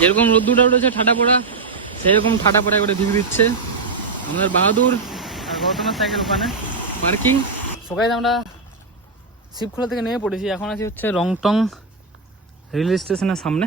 যেরকম রোদ্দুরটা উঠেছে ঠাটা পড়া, সেরকম ঠাটা পড়া করে ভিউ দিচ্ছে আমাদের বাহাদুর আর গৌতমের সাইকেল ওখানে পার্কিং। সকালে আমরা শিবখোলা থেকে নেমে পড়েছি, এখন আছি হচ্ছে রংটং রেল স্টেশনের সামনে।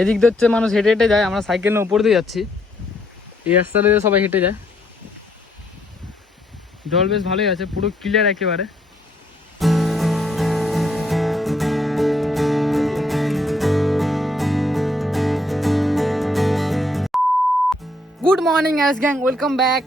এদিক দিয়ে হচ্ছে মানুষ হেঁটে হেঁটে যায়, আমরা সাইকেল নিয়ে উপর দিয়ে যাচ্ছি। এই রাস্তা দিয়ে সবাই হেঁটে যায়। জল বেশ ভালোই আছে, পুরো ক্লিয়ার একেবারে। Good morning ace gang, welcome back.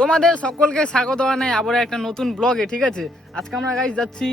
তোমাদের সকলকে স্বাগত জানাই আবার একটা নতুন ব্লগে। ঠিক আছে, আজকে আমরা গাইস যাচ্ছি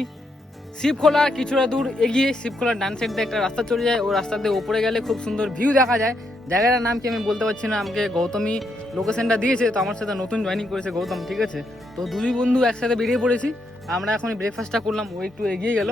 শিবখোলা। কিছুটা দূর এগিয়ে শিবখোলার ডান সাইড দিয়ে একটা রাস্তা চলে যায়, ওই রাস্তা দিয়ে উপরে গেলে খুব সুন্দর ভিউ দেখা যায়। জায়গাটার নাম কি আমি বলতে পারছি না, আমাকে গৌতমই লোকেশনটা দিয়েছে। তো আমার সাথে নতুন জয়েনিং করেছে গৌতম। ঠিক আছে, তো দুই বন্ধু একসাথে বেরিয়ে পড়েছি। আমরা এখন ব্রেকফাস্টটা করলাম, ও একটু এগিয়ে গেল।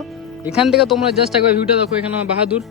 এখান থেকে তোমরা জাস্ট একবার ভিউটা দেখো। এখানে আমার বাহাদুর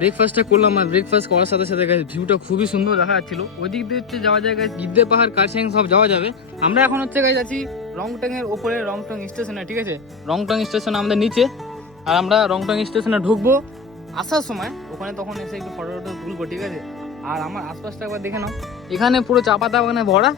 ব্রেকফাস্টটা করলাম, আর ব্রেকফাস্ট করার সাথে সাথে ভিউটা খুবই সুন্দর দেখা যাচ্ছিল। ওই দিক দিয়ে হচ্ছে যাওয়া যায় গাছ, গিদ্দে পাহাড়, কার্শিয়াং সব যাওয়া যাবে। আমরা এখন হচ্ছে গাছ আছি রংটং এর ওপরে, রংটং স্টেশনে। ঠিক আছে, রংটং স্টেশন আমাদের নিচে, আর আমরা রংটং স্টেশনে ঢুকবো আসার সময়। ওখানে তখন এসে একটু ফটো টটো তুলবো। ঠিক আছে, আর আমার আশপাশটা একবার দেখে নাও, এখানে পুরো চা পাতা বাগানে ভরা,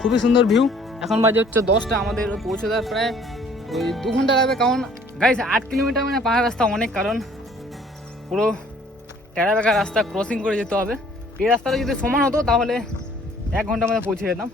খুবই সুন্দর ভিউ। এখন বাজে হচ্ছে 10টা, আমাদের পৌঁছে দেওয়ার প্রায় ওই 2 ঘন্টা লাগবে। কারণ গাইস 8 কিলোমিটার মানে পাহাড় রাস্তা অনেক, কারণ পুরো টেরা বেকা রাস্তা ক্রসিং করে যেতে হবে। এই রাস্তাটা যদি সমান হতো তাহলে 1 ঘন্টার মধ্যে পৌঁছে যেতাম।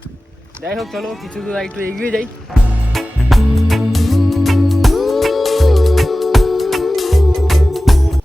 যাই হোক, চলো কিছু দূর একটু এগিয়ে যাই।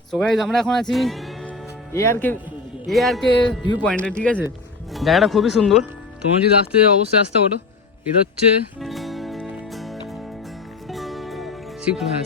সো গাইস, আমরা এখন আছি এআরকে ভিউ পয়েন্টে। ঠিক আছে, জায়গাটা খুবই সুন্দর, তোমরা যদি আসতে অবশ্যই আসতে পারো। এটা হচ্ছে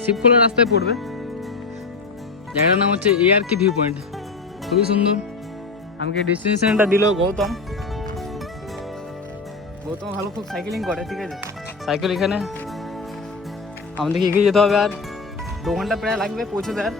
শিবখোলা রাস্তায় পড়বে। জায়গাটার নাম হচ্ছে এআরকে ভিউ পয়েন্ট, খুবই সুন্দর। আমাকে ডেস্টিনেশনটা দিল গৌতম ভালো খুব সাইকেলিং করে। ঠিক আছে, সাইকেল এখানে আমাদেরকে এগিয়ে যেতে হবে, আর 2 ঘন্টা প্রায় লাগবে পৌঁছে দেওয়ার।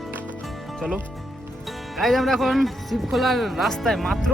চলো গাইজ, আমরা এখন শিবখোলার রাস্তায় মাত্র,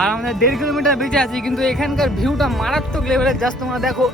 আর আমাদের 1.5 কিলোমিটার বেঁচে আছি, কিন্তু এখানকার ভিউটা মারাত্মক লেভেলের। জাস্ট তোমরা দেখো,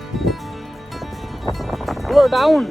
পুরো ডাউন,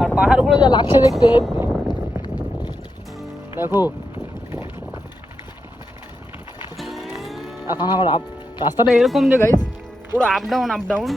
আর পাহাড়গুলো যা লাগছে দেখতে, দেখো। এখন আমার রাস্তাটা এরকম যে গাইজ পুরো আপ ডাউন,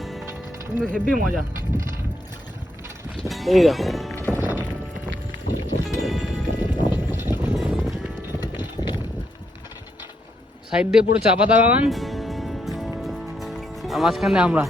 কিন্তু হেভি মজা। এই দেখো, সাইড দিয়ে পুরো চা পাতা বাগান, আর মাঝখানে আমরা।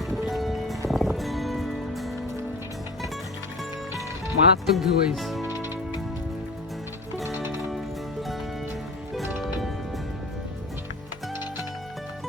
মারাত্মক ভিউ গাইজ।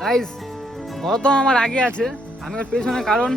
গাইজ গৌতম আমার আগে আছে, আমি ওর পেছনে, কারণ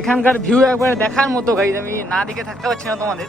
এখানকার ভিউ একবারে দেখার মতো গাইজ। আমি না দেখে থাকতে পারছি না তোমাদের,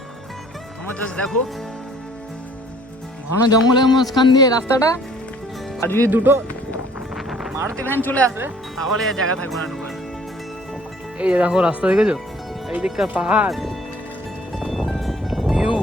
তোমরা জাস্ট দেখো। ঘন জঙ্গলের মাঝখান দিয়ে রাস্তাটা, আর যদি 2টো মারুতি ভ্যান চলে আসে তাহলে জায়গা থাকবে না ঢুকার। এই যে দেখো রাস্তা, দেখেছো? এই দিককার পাহাড় ভিউ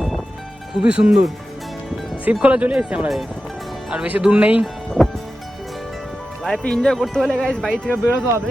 খুবই সুন্দর। শিবখোলা চলে এসেছি আমরা, আর বেশি দূর নেই। লাইফে এনজয় করতে হলে গাইজ বাড়ি থেকে বেরোতে হবে,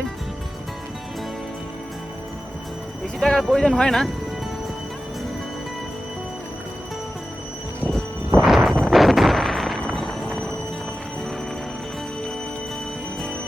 বেশি টাকার প্রয়োজন হয় না।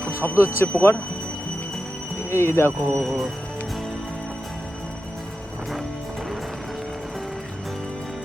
খুব শব্দ হচ্ছে পোকার। এই দেখো,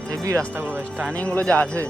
হেভি রাস্তাগুলো, টার্নিং গুলো যা আছে।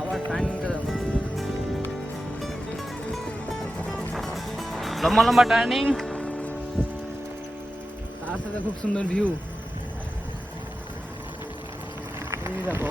আবার টার্নিংটা দেখো, লম্বা লম্বা টার্নিং, তার সাথে খুব সুন্দর ভিউ। এই দেখো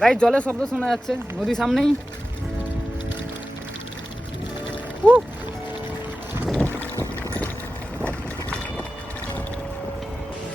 গাইস, জলের শব্দ শোনা যাচ্ছে, নদী সামনেই।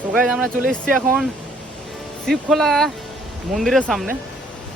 তো গাইস, আমরা চলে এসেছি এখন শিবখোলা মন্দিরের সামনে।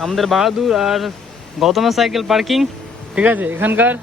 আমাদের বাহাদুর আর গৌতমের সাইকেল পার্কিং। ঠিক আছে, এখানকার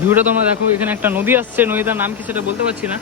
ভিউটা তোমরা দেখো। এখানে একটা নদী আসছে, নদীটার নাম কি সেটা বলতে পারছি না।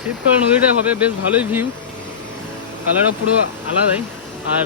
শিবখোলা নদীটা হবে বেশ ভালোই ভিউ, কালারও পুরো আলাদাই। আর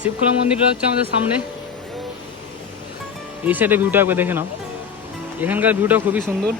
শিবখোলা মন্দিরটা হচ্ছে আমাদের সামনে, এই সাইডে ভিউটা একবার দেখে নাও। এখানকার ভিউটা খুবই সুন্দর।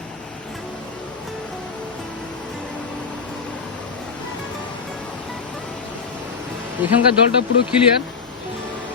এখানকার জলটা পুরো ক্লিয়ার।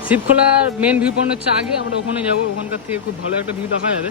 শিবখোলার মেন ভিউ পয়েন্ট হচ্ছে আগে, আমরা ওখানে যাবো, ওখানকার থেকে খুব ভালো একটা ভিউ দেখা যাবে।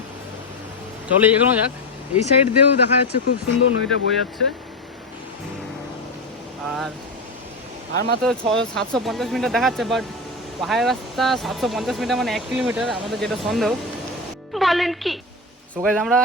চলো এগোনো যাক। এই সাইড দিয়েও দেখা যাচ্ছে খুব সুন্দর নদীটা বয়ে যাচ্ছে। আর মাত্র 750 মিটার দেখাচ্ছে, বাট পাহাড়ের রাস্তা 750 মিটার মানে 1 কিলোমিটার, আমাদের যেটা সন্দেহ। বলেন কি? সো গাইস আমরা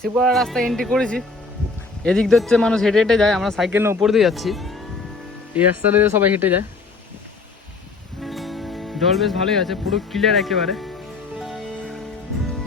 শিবখোলার রাস্তায় এন্ট্রি করেছি। এদিক দিয়ে হচ্ছে মানুষ হেঁটে হেঁটে যায়, আমরা সাইকেল নিয়ে উপর দিয়ে যাচ্ছি। এই রাস্তা দিয়ে সবাই হেঁটে যায়। জল বেশ ভালোই আছে, পুরো ক্লিয়ার একেবারে।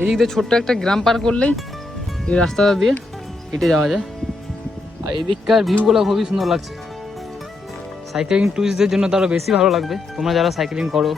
এদিক দিয়ে ছোট্ট একটা গ্রাম পার করলেই এই রাস্তাটা দিয়ে হেঁটে যাওয়া যায়। আর এদিককার ভিউগুলো খুবই সুন্দর লাগছে। সাইকেলিং টুরিস্টদের জন্য তো আরও বেশি ভালো লাগবে, তোমরা যারা সাইকেলিং করো।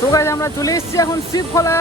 তো গাইস আমরা চলে এসেছি এখন শিবখোলা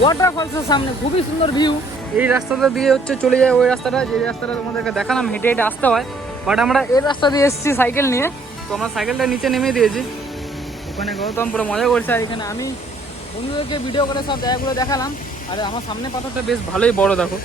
ওয়াটারফলসের সামনে। খুবই সুন্দর ভিউ। এই রাস্তাটা দিয়ে হচ্ছে চলে যায় ওই রাস্তাটা, যে রাস্তাটা তোমাদেরকে দেখালাম হেঁটে হেঁটে আসতে হয়। বাট আমরা এই রাস্তা দিয়ে এসেছি সাইকেল নিয়ে, তো আমরা সাইকেলটা নিচে নেমে দিয়েছি। ওখানে গৌতম পুরো মজা করছে, আর এখানে আমি বন্ধুদেরকে ভিডিও করে সব জায়গাগুলো দেখালাম। আর আমার সামনে পাথরটা বেশ ভালোই বড়, দেখো।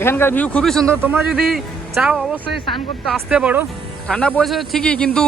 এখানকার ভিউ খুবই সুন্দর। তোমরা যদি চাও অবশ্যই স্নান করতে আসতে পারো। ঠান্ডা পড়েছে ঠিকই, কিন্তু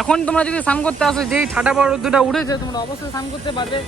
এখন তোমরা যদি স্নান করতে আসো, যেই ঠান্ডা বড় রোদ্দুরটা উঠেছে, তোমরা অবশ্যই স্নান করতে পারবে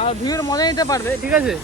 আর ভিউয়ের মজা নিতে পারবে, ঠিক আছে।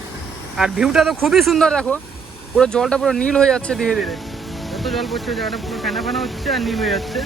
আর ভিউটা তো খুবই সুন্দর, দেখো পুরো জলটা পুরো নীল হয়ে যাচ্ছে ধীরে ধীরে। যত জল পড়ছে জায়গাটা পুরো ফেনা ফেনা হচ্ছে আর নীল হয়ে যাচ্ছে।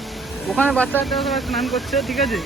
ওখানে বাচ্চা বাচ্চারা সবাই স্নান করছে, ঠিক আছে।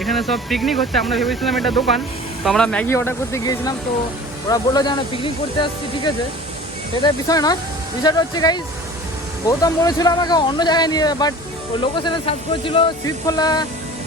এখানে সব পিকনিক হচ্ছে। আমরা ভেবেছিলাম এটা দোকান, তো আমরা ম্যাগি অর্ডার করতে গিয়েছিলাম, তো ওরা বললো যে আমরা পিকনিক করতে আসছি, ঠিক আছে। সেটার বিষয় না, বিষয়টা হচ্ছে গাইস গৌতম বলেছিল আমাকে অন্য জায়গায় নিয়ে, বাট ওই লোকেশনে সার্চ করেছিল শিবখোলা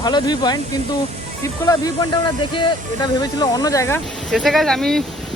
ভালো ভিউ পয়েন্ট, কিন্তু শিবখোলা ভিউ পয়েন্টটা আমরা দেখে এটা ভেবেছিল অন্য জায়গা। শেষে গাইস আমি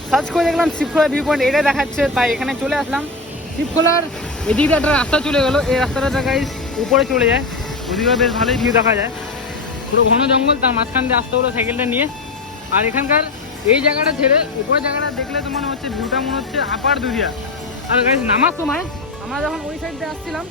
সার্চ করে দেখলাম শিবখোলা ভিউ পয়েন্ট এটা দেখাচ্ছে, তাই এখানে চলে আসলাম। শিবখোলার এদিকে একটা রাস্তা চলে গেলো, এই রাস্তাটা গাইস উপরে চলে যায়, ওদিকে বেশ ভালোই ভিউ দেখা যায়। পুরো ঘন জঙ্গল, তার মাঝখান দিয়ে আসতে হলো সাইকেলটা নিয়ে। আর এখানকার এই জায়গাটা ছেড়ে উপরের জায়গাটা দেখলে তো মনে হচ্ছে ভিউটা মনে হচ্ছে আপার দুরিয়া। আর গাইস নামার সময় আমরা যখন ওই সাইড দিয়ে আসছিলাম,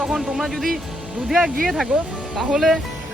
তখন তোমরা যদি দুধিয়া গিয়ে থাকো, তাহলে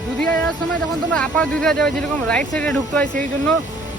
দুধিয়া যাওয়ার সময় তখন তোমরা আপার দুধিয়া যাবে, যেরকম রাইট সাইডে ঢুকতে হয়। সেই জন্য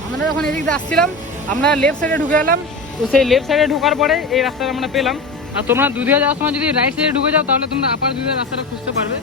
আমরা যখন এদিক দিয়ে আসছিলাম, আমরা লেফট সাইডে ঢুকে এলাম। তো সেই লেফট সাইডে ঢোকার পরে এই রাস্তাটা আমরা পেলাম। আর তোমরা দুধিয়া যাওয়ার সময় যদি রাইট সাইডে ঢুকে যাও, তাহলে তোমরা আপার দুধিয়া রাস্তাটা খুঁজতে পারবে।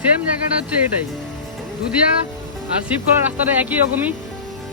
সেম জায়গাটা হচ্ছে এটাই, দুধিয়া আর শিবখোলার রাস্তাটা একই রকমই,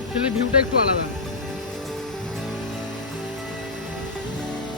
আসলে ভিউটা একটু আলাদা।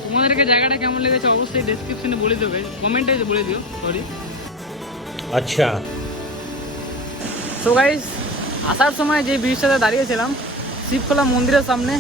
তোমাদেরকে জায়গাটা কেমন লেগেছে অবশ্যই ডেসক্রিপশনে বলে দিও, কমেন্টে বলে দিও, সরি। আচ্ছা। সো গাইস আসার সময় যে ব্রিজটাতে দাঁড়িয়েছিলাম শিবখোলা মন্দিরের সামনে,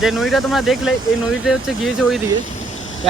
যে নদীটা তোমরা দেখলে, এই নদীটা হচ্ছে গিয়েছে ওই দিকে।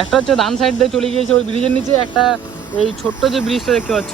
একটা হচ্ছে ডান সাইড দিয়ে চলে গিয়েছে ওই ব্রিজের নিচে, একটা এই ছোট্ট যে ব্রিজটা দেখতে পাচ্ছ,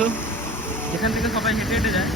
এখান থেকে সবাই হেঁটে হেঁটে যায়।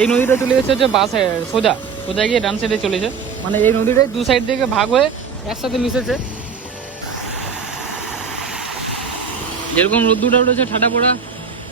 এই নদীটা চলে গেছে হচ্ছে বাঁ সাইড, সোজা সোজা গিয়ে ডান সাইডে চলেছে, মানে এই নদীটাই দু সাইড থেকে ভাগ হয়ে একসাথে মিশেছে। যেরকম রোদ্দুরটা উঠেছে ঠাটা পড়া,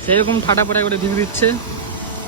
সেরকম ঠাটা পড়া করে ভিউ দিচ্ছে।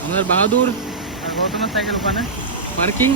আমাদের বাহাদুর আর গৌতমের সাইকেল ওখানে পার্কিং।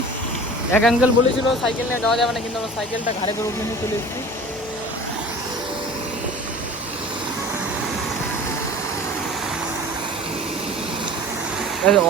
এক আঙ্কেল বলেছিল সাইকেল নিয়ে যাওয়া যাবে না, কিন্তু আমরা সাইকেলটা ঘাড়ে করে উঠে নিয়ে চলে এসেছি।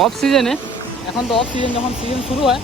অফ সিজনে, এখন তো অফ সিজন, যখন সিজন শুরু হয়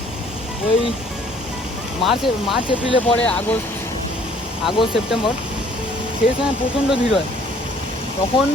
ওই মার্চ এপ্রিলে পরে আগস্ট সেপ্টেম্বর, সেই সময় প্রচণ্ড ভিড় হয়। তখন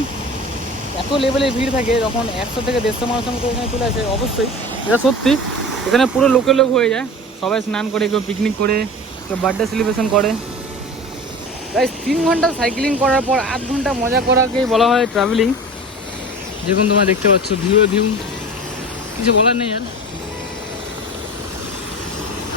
এত লেভেলে ভিড় থাকে, যখন 100 থেকে 150 মানুষের মতো এখানে চলে আসে। অবশ্যই এটা সত্যি, এখানে পুরো লোক হয়ে যায়, সবাই স্নান করে, কেউ পিকনিক করে, কেউ বার্থডে সেলিব্রেশন করে। প্রায় 3 ঘন্টা সাইক্লিং করার পর 8 ঘন্টা মজা করাকেই বলা হয় ট্রাভেলিং। যেরকম তোমরা দেখতে পাচ্ছ ভিউ কিছু বলার নেই। আর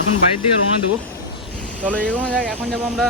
এখন বাইরের দিকে রওনা দেবো, চলো এগোনো যাক। এখন যাবো আমরা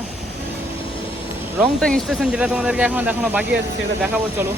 রংটাং স্টেশন, যেটা তোমাদেরকে এখন দেখানো বাকি আছে, সেটা দেখাবো। চলো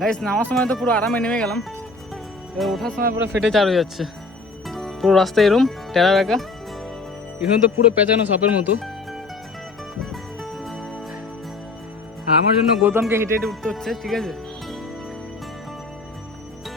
গাইস, নামার সময় তো পুরো আরামে নেমে গেলাম, এবার ওঠার সময় পুরো ফেটে চার হয়ে যাচ্ছে। পুরো রাস্তা এরম টেরা রাখা, এখানে তো পুরো পেঁচানো সাপের মতো। আর আমার জন্য গৌতমকে হেঁটে হেঁটে উঠতে হচ্ছে, ঠিক আছে।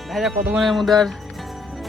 দেখা যাক কতক্ষণের মধ্যে আর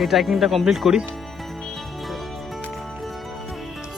এই ট্রেকিংটা কমপ্লিট করি।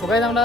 সবাই আমরা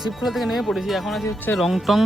শিবখোলা থেকে নেমে পড়েছি, এখন আছি হচ্ছে রংটং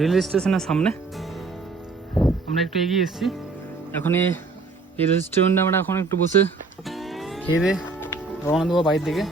রেলওয়ে স্টেশনের সামনে। আমরা একটু এগিয়ে এসেছি, এখন এই রেস্টুরেন্টে আমরা এখন একটু বসে খেয়ে দিয়ে রওনা দেবো বাড়ির দিকে।